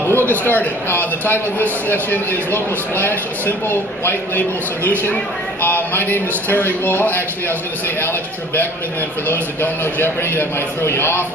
But we'll get started. The title of this session is Local Splash, a simple white label solution. My name is Terry Wall. Actually, I was going to say Alex Trebek, but then for those that don't know Jeopardy, that might throw you off.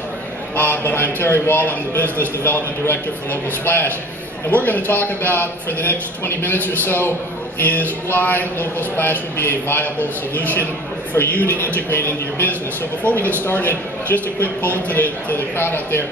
But I'm Terry Wall. I'm the Business Development Director for Local Splash. And we're going to talk about, for the next 20 minutes or so, is why Local Splash would be a viable solution for you to integrate into your business. So before we get started, just a quick poll to the crowd out there.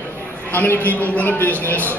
How many people run a business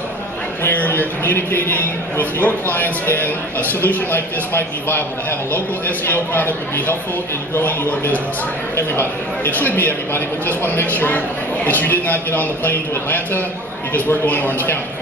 where you're communicating with your clients and a solution like this might be viable? To have a local SEO product would be helpful in growing your business. Everybody. It should be everybody, but just want to make sure that you did not get on the plane to Atlanta because we're going to Orange County.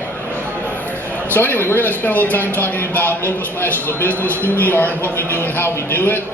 So anyway, we're going to spend a little time talking about Local Splash as a business, who we are and what we do and how we do it.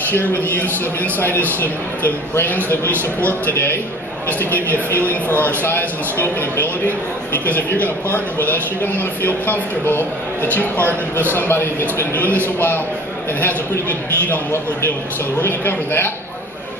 Share with you some insight as to the brands that we support today, just to give you a feeling for our size and scope and ability. Because if you're going to partner with us, you're going to want to feel comfortable that you've partnered with somebody that's been doing this a while and has a pretty good beat on what we're doing. So we're going to cover that.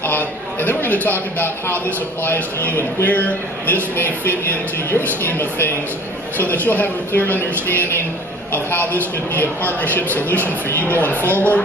And then we're going to talk about how this applies to you and where this may fit into your scheme of things, so that you'll have a clear understanding of how this could be a partnership solution for you going forward.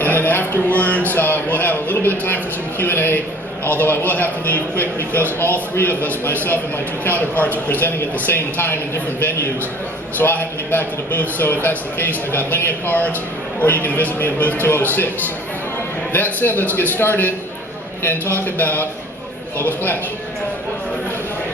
And then afterwards, we'll have a little bit of time for some Q&A, although I will have to leave quick because all three of us, myself and my two counterparts, are presenting at the same time in different venues. So I have to get back to the booth. So if that's the case, I've got linear cards, or you can visit me at booth 206. That said, let's get started and talk about Local Splash.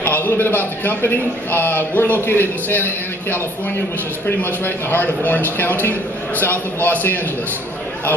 A little bit about the company. We're located in Santa Ana, California, which is pretty much right in the heart of Orange County, south of Los Angeles.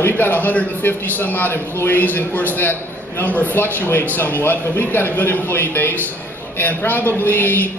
We've got 150 some odd employees, and of course that number fluctuates somewhat, but we've got a good employee base, and probably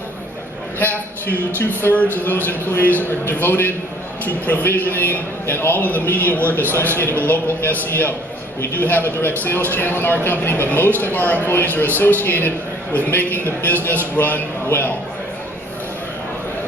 half to two-thirds of those employees are devoted to provisioning and all of the media work associated with local SEO. We do have a direct sales channel in our company, but most of our employees are associated with making the business run well.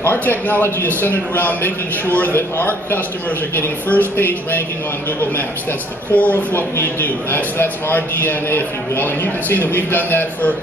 Our technology is centered around making sure that our customers are getting first page ranking on Google Maps. That's the core of what we do. That's our DNA, if you will. And you can see that we've done that for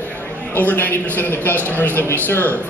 over 90% of the customers that we serve.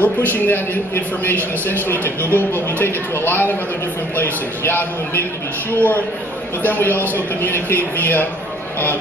We're pushing that information essentially to Google, but we take it to a lot of other different places. Yahoo and Bing to be sure, but then we also communicate via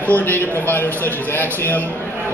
core data providers such as Axiom,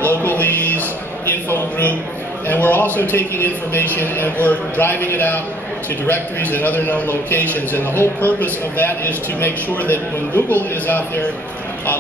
Localese, InfoGroup, and we're also taking information and we're driving it out to directories and other known locations. And the whole purpose of that is to make sure that when Google is out there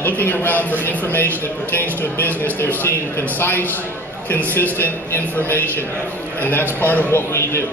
looking around for information that pertains to a business, they're seeing concise, consistent information, and that's part of what we do.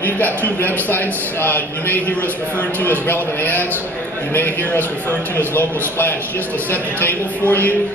We've got two websites. You may hear us referred to as Relevant Ads. You may hear us referred to as Local Splash. Just to set the table for you,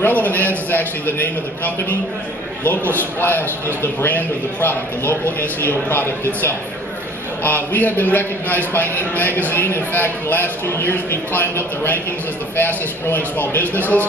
Relevant Ads is actually the name of the company. Local Splash is the brand of the product, the local SEO product itself. We have been recognized by Inc. magazine. In fact, in the last 2 years, we've climbed up the rankings as the fastest growing small businesses.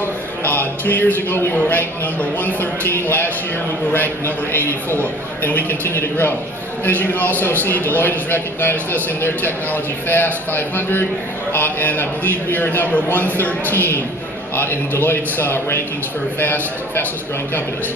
2 years ago, we were ranked number 113. Last year, we were ranked number 84, and we continue to grow. As you can also see, Deloitte has recognized us in their Technology Fast 500, and I believe we are number 113 in Deloitte's rankings for fastest growing companies.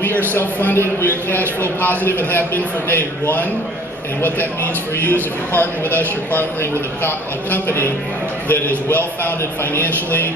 We are self-funded, we are cash flow positive, and have been for day one. And what that means for you is if you partner with us, you're partnering with a company that is well-founded financially.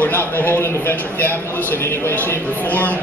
We're not beholden to venture capitalists in any way, shape, or form.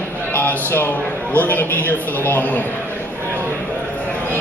So we're going to be here for the long run.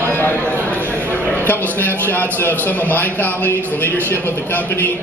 A couple of snapshots of some of my colleagues, the leadership of the company.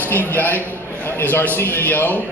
Steve Yike is our CEO.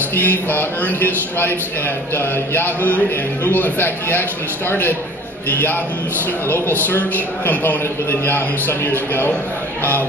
Steve earned his stripes at Yahoo and Google. In fact, he actually started the Yahoo local search component within Yahoo some years ago.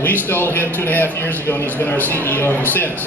We stole him 2.5 years ago, and he's been our CEO ever since.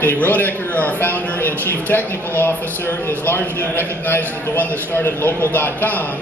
Dave Rodecker, our founder and chief technical officer, is largely recognized as the one that started Local.com.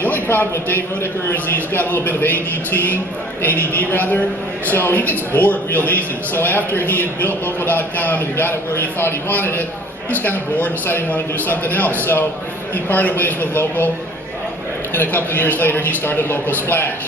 The only problem with Dave Rodecker is he's got a little bit of ADD rather, so he gets bored real easy. So after he had built Local.com and got it where he thought he wanted it, he's kind of bored and decided he wanted to do something else. So he parted ways with Local, and a couple of years later he started Local Splash.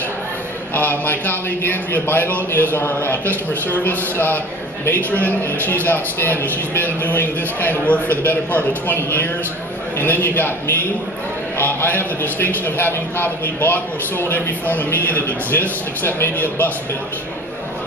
My colleague Andrea Beidel is our customer service matron, and she's outstanding. She's been doing this kind of work for the better part of 20 years. And then you got me. I have the distinction of having probably bought or sold every form of media that exists, except maybe a bus bench.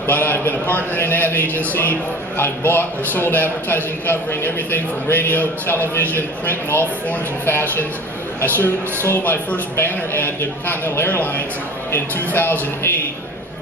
But I've been a partner in an ad agency. I've bought or sold advertising covering everything from radio, television, print in all forms and fashions. I sold my first banner ad to Continental Airlines in 2008.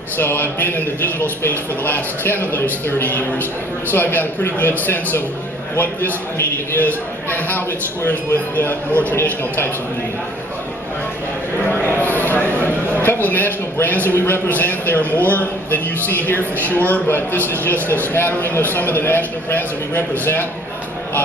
So I've been in the digital space for the last 10 of those 30 years. So I've got a pretty good sense of what this media is and how it squares with the more traditional types of media. A couple of national brands that we represent. There are more than you see here for sure, but this is just a smattering of some of the national brands that we represent.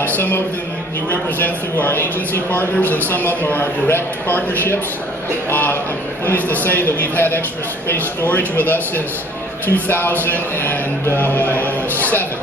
Some of them we represent through our agency partners, and some of them are our direct partnerships. I'm pleased to say that we've had Extra Space Storage with us since 2007.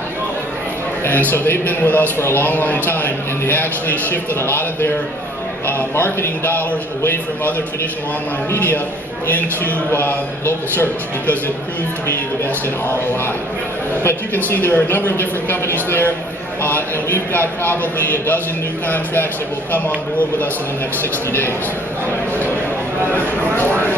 And so they've been with us for a long, long time, and they actually shifted a lot of their marketing dollars away from other traditional online media into local search because it proved to be the best in ROI. But you can see there are a number of different companies there, and we've got probably a dozen new contracts that will come on board with us in the next 60 days.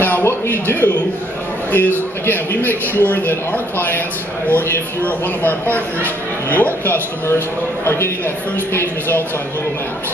Now what we do is, again, we make sure that our clients, or if you're one of our partners, your customers are getting that first page results on Google Maps.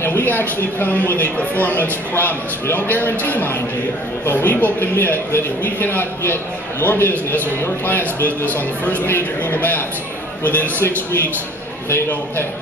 And we actually come with a performance promise. We don't guarantee, mind you, but we will commit that if we cannot get your business or your client's business on the first page of Google Maps within 6 weeks, they don't pay.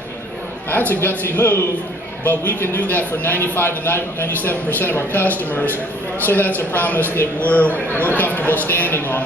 Now, that's a gutsy move, but we can do that for 95 to 97% of our customers, so that's a promise that we're comfortable standing on.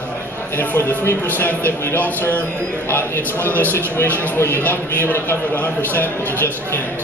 And for the 3% that we don't serve, it's one of those situations where you'd love to be able to cover it 100%, but you just can't.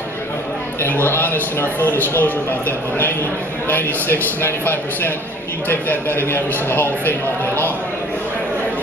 And we're honest in our full disclosure about that, but 90, 96, 95%, you can take that betting average to the Hall of Fame all day long.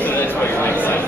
So that's where it makes sense.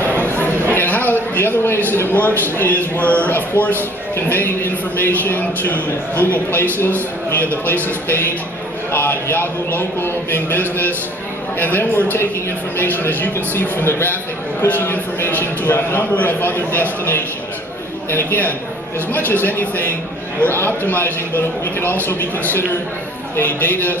And how the other ways that it works is we're, of course, conveying information to Google Places via the Places page, Yahoo Local, Bing Business, and then we're taking information, as you can see from the graphic, we're pushing information to a number of other destinations. And again, as much as anything, we're optimizing, but we can also be considered a data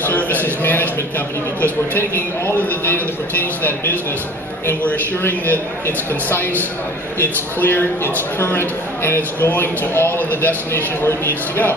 services management company because we're taking all of the data that pertains to that business and we're assuring that it's concise, it's clear, it's current, and it's going to all of the destinations where it needs to go.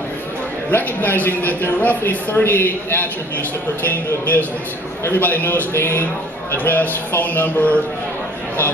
Recognizing that there are roughly 38 attributes that pertain to a business. Everybody knows name, address, phone number,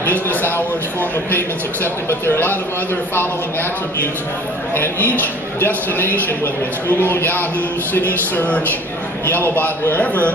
business hours, form of payments accepted, but there are a lot of other following attributes, and each destination, whether it's Google, Yahoo, City Search, Yellowbot, wherever,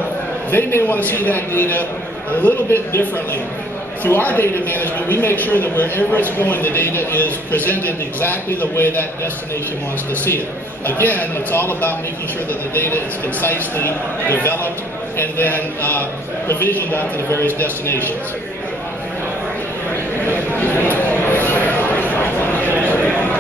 they may want to see that data a little bit differently. Through our data management, we make sure that wherever it's going, the data is presented exactly the way that destination wants to see it. Again, it's all about making sure that the data is concisely developed and then provisioned out to the various destinations.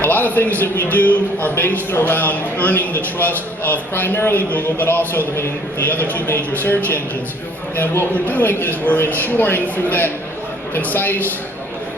A lot of things that we do are based around earning the trust of primarily Google, but also the other two major search engines. And what we're doing is we're ensuring through that concise,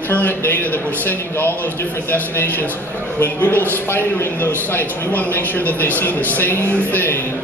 current data that we're sending to all those different destinations, when Google's spidering those sites, we want to make sure that they see the same thing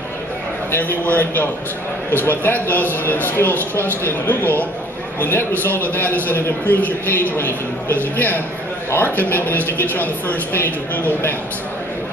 everywhere it goes. Because what that does is it instills trust in Google. The net result of that is that it improves your page ranking. Because again, our commitment is to get you on the first page of Google Maps.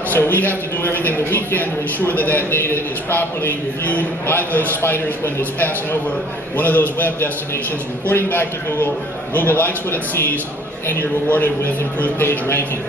So we have to do everything that we can to ensure that that data is properly reviewed by those spiders when it's passing over one of those web destinations, reporting back to Google. Google likes what it sees, and you're rewarded with improved page ranking.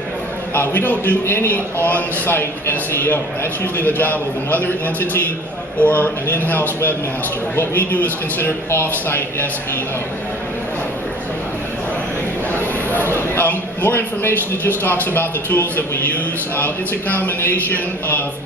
We don't do any on-site SEO. That's usually the job of another entity or an in-house webmaster. What we do is considered off-site SEO. More information that just talks about the tools that we use. It's a combination of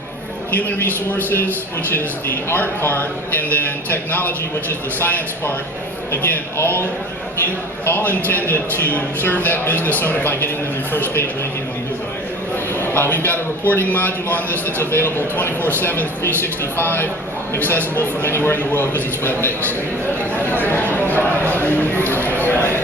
human resources, which is the art part, and then technology, which is the science part. Again, all intended to serve that business owner by getting them in first page ranking on Google. We've got a reporting module on this that's available 24/7, 365, accessible from anywhere in the world because it's web-based.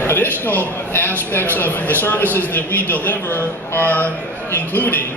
Additional aspects of the services that we deliver are including,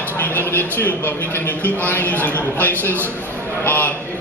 not to be limited to, but we can do couponing using Google Places.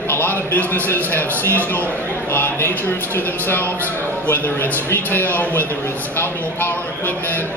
A lot of businesses have seasonal natures to themselves, whether it's retail, whether it's outdoor power equipment,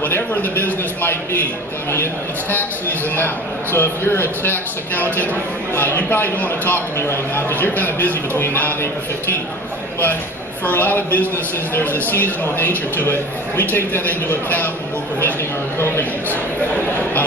whatever the business might be. I mean, it's tax season now. So if you're a tax accountant, you probably don't want to talk to me right now because you're kind of busy between now and April 15th. But for a lot of businesses, there's a seasonal nature to it. We take that into account when we're provisioning our programs.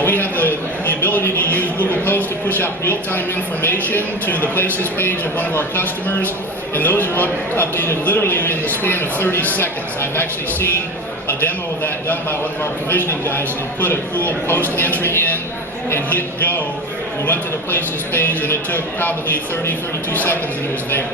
We have the ability to use Google Posts to push out real-time information to the Places page of one of our customers, and those are updated literally in the span of 30 seconds. I've actually seen a demo of that done by one of our provisioning guys, and put a cool post entry in and hit go. We went to the Places page, and it took probably 32 seconds, and it was there.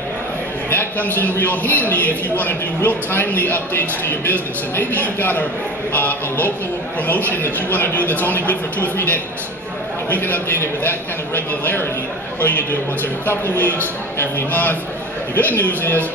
That comes in real handy if you want to do real timely updates to your business. And maybe you've got a local promotion that you want to do that's only good for 2 or 3 days. And we can update it with that kind of regularity, or you can do it once every couple of weeks, every month. The good news is,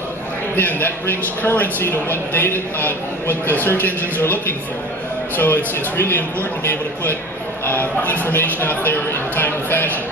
then that brings currency to what data, what the search engines are looking for. So it's really important to be able to put information out there in a timely fashion.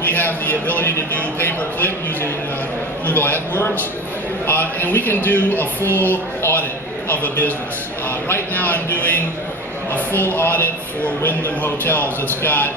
We have the ability to do pay-per-click using Google AdWords, and we can do a full audit of a business. Right now I'm doing a full audit for Wyndham Hotels. It's got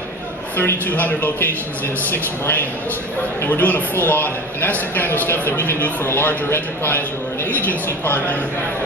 3,200 locations in 6 brands, and we're doing a full audit. And that's the kind of stuff that we can do for a larger enterprise or an agency partner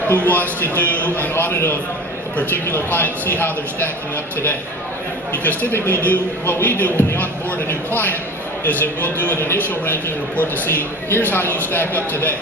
who wants to do an audit of a particular client, see how they're stacking up today. Because typically what we do when we onboard a new client is that we'll do an initial ranking report to see, here's how you stack up today.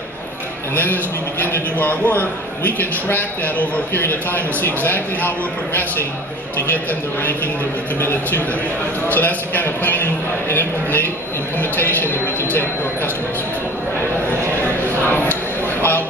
And then as we begin to do our work, we can track that over a period of time and see exactly how we're progressing to get them the ranking that we committed to them. So that's the kind of planning and implementation that we can take for our customers.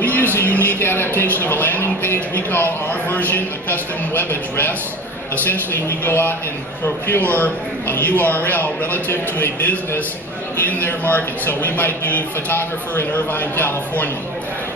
We use a unique adaptation of a landing page. We call our version a custom web address. Essentially, we go out and procure a URL relative to a business in their market. So we might do photographer in Irvine, California.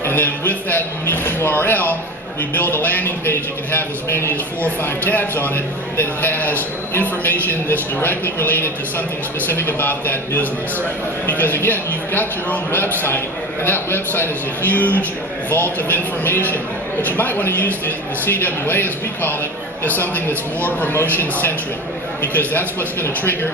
And then with that unique URL, we build a landing page that can have as many as 4 or 5 tabs on it that has information that's directly related to something specific about that business. Because again, you've got your own website, and that website is a huge vault of information. But you might want to use the CWA, as we call it, as something that's more promotion-centric, because that's what's going to trigger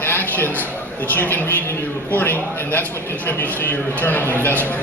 actions that you can read in your reporting, and that's what contributes to your return on investment.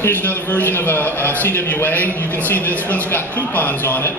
Here's another version of a CWA. You can see this one's got coupons on it,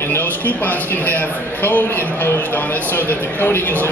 and those coupons can have code imposed on it so that the coding is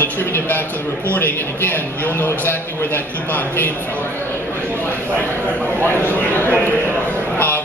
attributed back to the reporting, and again, you'll know exactly where that coupon came from.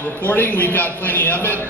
Reporting, we've got plenty of it.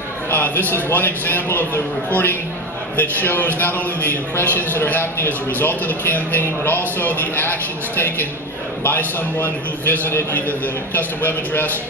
This is one example of the reporting that shows not only the impressions that are happening as a result of the campaign, but also the actions taken by someone who visited either the custom web address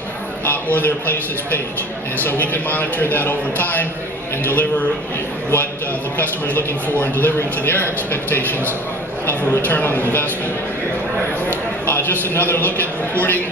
or their Places page. And so we can monitor that over time and deliver what the customer is looking for and delivering to their expectations of a return on investment. Just another look at reporting.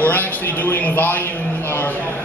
We're actually doing volume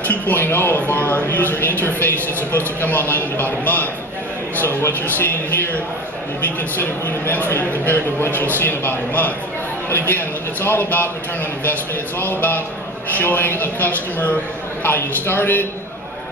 2.0 of our user interface. It's supposed to come online in about a month. So what you're seeing here will be considered rudimentary compared to what you'll see in about a month. But again, it's all about return on investment. It's all about showing a customer how you started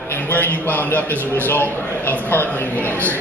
and where you wound up as a result of partnering with us.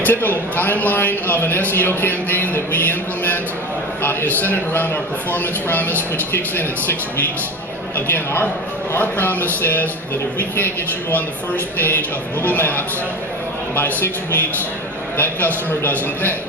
A typical timeline of an SEO campaign that we implement is centered around our performance promise, which kicks in at 6 weeks. Again, our promise says that if we can't get you on the first page of Google Maps by 6 weeks, that customer doesn't pay,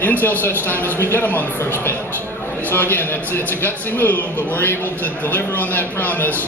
until such time as we get them on the first page. So again, it's a gutsy move, but we're able to deliver on that promise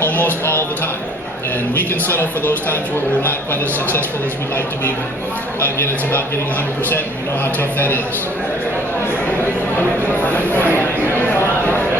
almost all the time. And we can settle for those times where we're not quite as successful as we'd like to be. But again, it's about getting 100%, and we know how tough that is.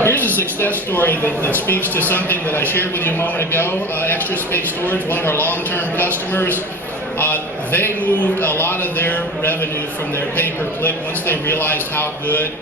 Here's a success story that speaks to something that I shared with you a moment ago. Extra Space Storage, one of our long-term customers, they moved a lot of their revenue from their pay-per-click once they realized how good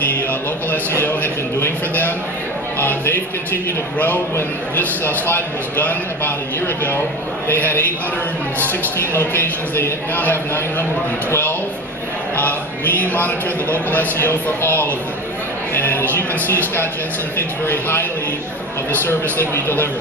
the local SEO had been doing for them. They've continued to grow. When this slide was done about a year ago, they had 816 locations. They now have 912. We monitor the local SEO for all of them. And as you can see, Scott Jensen thinks very highly of the service that we deliver.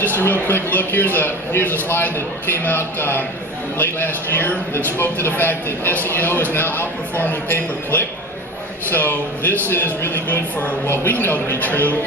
Just a real quick look, here's a slide that came out late last year that spoke to the fact that SEO is now outperforming pay-per-click. So this is really good for what we know to be true.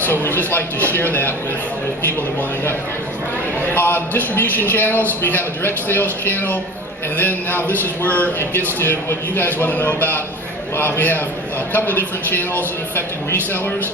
So we just like to share that with people that want to know. Distribution channels, we have a direct sales channel, and then now this is where it gets to what you guys want to know about. We have a couple of different channels that affected resellers.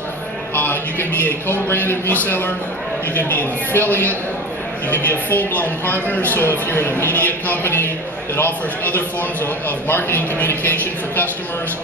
You can be a co-branded reseller, you can be an affiliate, you can be a full-blown partner. So if you're in a media company that offers other forms of marketing communication for customers,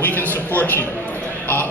we can support you.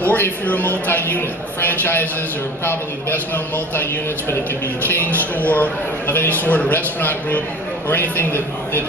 Or if you're a multi-unit, franchises are probably the best-known multi-units, but it could be a chain store of any sort, a restaurant group, or anything that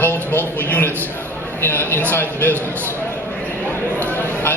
holds multiple units inside the business.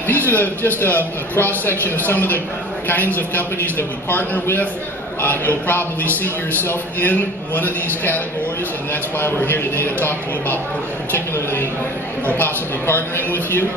These are just a cross-section of some of the kinds of companies that we partner with. You'll probably see yourself in one of these categories, and that's why we're here today to talk to you about particularly or possibly partnering with you.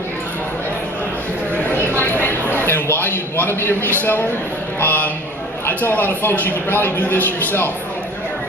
And why you'd want to be a reseller. I tell a lot of folks you could probably do this yourself,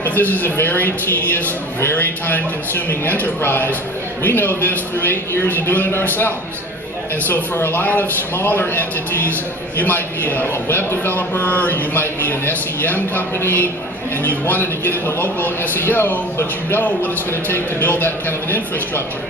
but this is a very tedious, very time-consuming enterprise. We know this through 8 years of doing it ourselves. And so for a lot of smaller entities, you might be a web developer, you might be an SEM company, and you wanted to get into local SEO, but you know what it's going to take to build that kind of an infrastructure.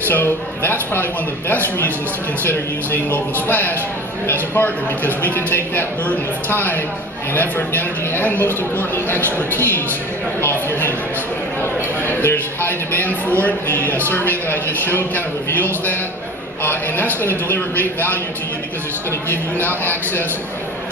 So that's probably one of the best reasons to consider using Local Splash as a partner, because we can take that burden of time and effort and energy, and most importantly, expertise off your hands. There's high demand for it. The survey that I just showed kind of reveals that. And that's going to deliver great value to you because it's going to give you now access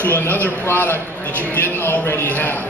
to another product that you didn't already have.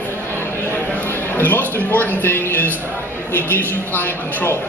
And the most important thing is it gives you client control.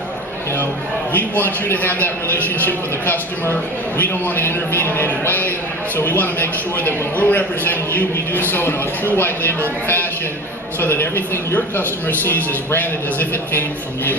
You know, we want you to have that relationship with the customer. We don't want to intervene in any way. So we want to make sure that when we're representing you, we do so in a true white label fashion so that everything your customer sees is branded as if it came from you.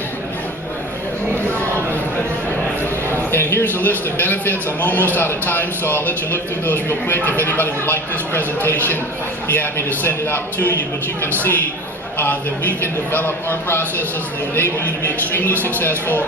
And here's a list of benefits. I'm almost out of time, so I'll let you look through those real quick. If anybody would like this presentation, be happy to send it out to you. But you can see that we can develop our processes that enable you to be extremely successful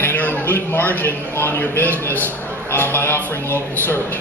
and earn good margin on your business by offering local search.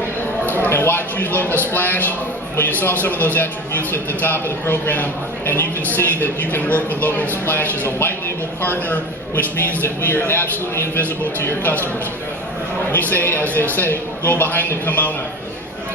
Now, why choose Local Splash? Well, you saw some of those attributes at the top of the program, and you can see that you can work with Local Splash as a white label partner, which means that we are absolutely invisible to your customers. We say, as they say, go behind the kimono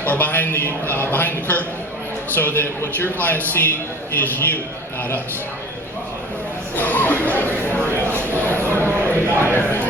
or behind the curtain, so that what your clients see is you, not us.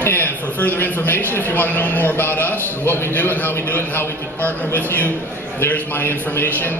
And for further information, if you want to know more about us and what we do and how we do it and how we can partner with you, there's my information.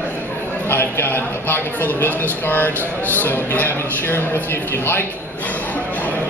I've got a pocket full of business cards, so I'd be happy to share them with you if you like.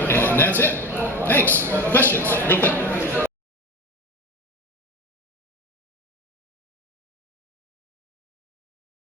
And that's it. Thanks. Questions? Real quick.